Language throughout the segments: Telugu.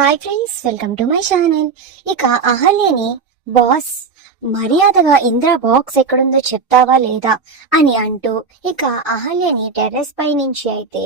Hi friends, welcome to my channel. ఇక అహల్యని బాస్ మర్యాదగా ఇంద్ర బాక్స్ ఎక్కడుందో చెప్తావా లేదా అని అంటూ ఇక అహల్యని టెర్రస్ పై నుంచి అయితే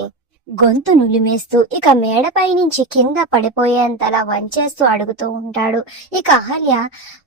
గొంతు నులిమేస్తూ ఇక మేడపై నుంచి కింద పడిపోయేంతలా వంచేస్తూ అడుగుతూ ఉంటాడు. ఇక అహల్య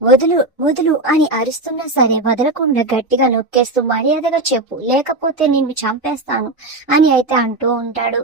వదులు వదులు అని అరుస్తున్నా సరే వదలకుండా గట్టిగా నొక్కేస్తూ మర్యాదగా చెప్పు, లేకపోతే నిన్ను చంపేస్తాను అని అయితే అంటూ ఉంటాడు.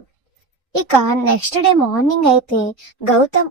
ఇక నెక్స్ట్ డే మార్నింగ్ అయితే గౌతమ్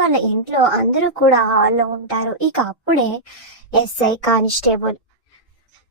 వాళ్ళ ఇంట్లో అందరూ కూడా హాల్లో ఉంటారు. ఇక అప్పుడే ఎస్ఐ కానిస్టేబుల్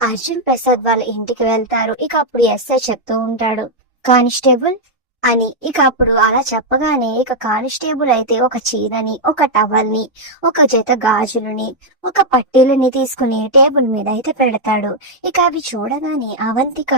అర్జున్ ప్రసాద్ వాళ్ళ ఇంటికి వెళ్తారు. ఇక అప్పుడు ఎస్ఐ చెప్తూ ఉంటాడు కానిస్టేబుల్ అని. ఇక అప్పుడు అలా చెప్పగానే ఇక కానిస్టేబుల్ అయితే ఒక చీరని, ఒక టవల్ ని, ఒక జత గాజులని, ఒక పట్టీలని తీసుకుని టేబుల్ మీద అయితే పెడతాడు. ఇక అవి చూడగానే అవంతిక,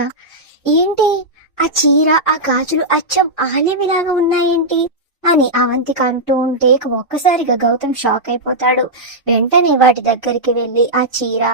ఏంటి ఆ చీర, ఆ గాజులు అచ్చం ఆలిమిలాగా ఉన్నాయేంటి అని అవంతిక అంటూ ఉంటే ఇక ఒక్కసారిగా గౌతమ్ షాక్ అయిపోతాడు. వెంటనే వాటి దగ్గరికి వెళ్లి ఆ చీర,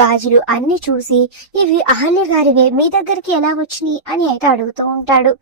గాజులు అన్ని చూసి ఇవి అహల్య గారివే, మీ దగ్గరికి ఎలా వచ్చినాయి అని అయితే అడుగుతూ ఉంటాడు.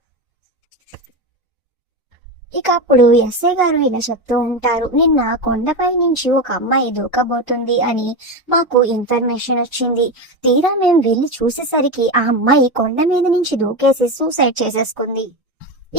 ఇక అప్పుడు ఎస్ఐ గారు ఇలా చెప్తూ ఉంటారు, నిన్న కొండపై నుంచి ఒక అమ్మాయి దూకబోతుంది అని మాకు ఇన్ఫర్మేషన్ వచ్చింది. తీరా మేము వెళ్లి చూసేసరికి ఆ అమ్మాయి కొండ మీద నుంచి దూకేసి సూసైడ్ చేసేసుకుంది.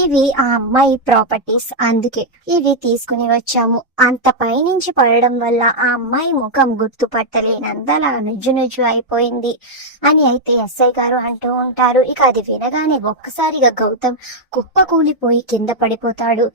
ఇవి ఆ అమ్మాయి ప్రాపర్టీస్, అందుకే ఇవి తీసుకుని వచ్చాము. అంత పైనుంచి పడడం వల్ల ఆ అమ్మాయి ముఖం గుర్తుపట్టలేనంతలా నుజ్జు నుజ్జు అయిపోయింది అని అయితే ఎస్ఐ గారు అంటూ ఉంటారు. ఇక అది వినగానే ఒక్కసారిగా గౌతమ్ కుప్ప కూలిపోయి కింద పడిపోతాడు.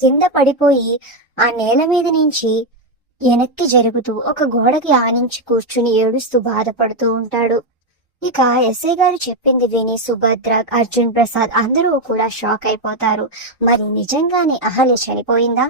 కింద పడిపోయి ఆ నేల మీద నుంచి వెనక్కి జరుగుతూ ఒక గోడకి ఆనించి కూర్చుని ఏడుస్తూ బాధపడుతూ ఉంటాడు. ఇక ఎస్ఐ గారు చెప్పింది విని సుభద్ర, అర్జున్ ప్రసాద్ అందరూ కూడా షాక్ అయిపోతారు. మరి నిజంగానే అహల్య చనిపోయిందా?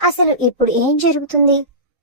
అసలు ఇప్పుడు ఏం జరుగుతుంది?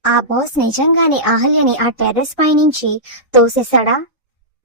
ఆ బాస్ నిజంగానే అహల్యని ఆ టెర్రస్ పై నుంచి తోసేశాడా,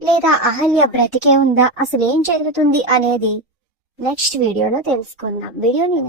లేదా అహల్య బ్రతికే ఉందా? అసలు ఏం జరుగుతుంది అనేది నెక్స్ట్ వీడియోలో తెలుసుకుందాం. వీడియోని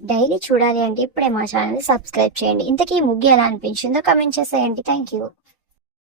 డైలీ చూడాలి అంటే ఇప్పుడే మా ఛానల్ సబ్స్క్రైబ్ చేయండి. ఇంతకీ ముగ్గు ఎలా అనిపించిందో కమెంట్ చేసేయండి. Thank you.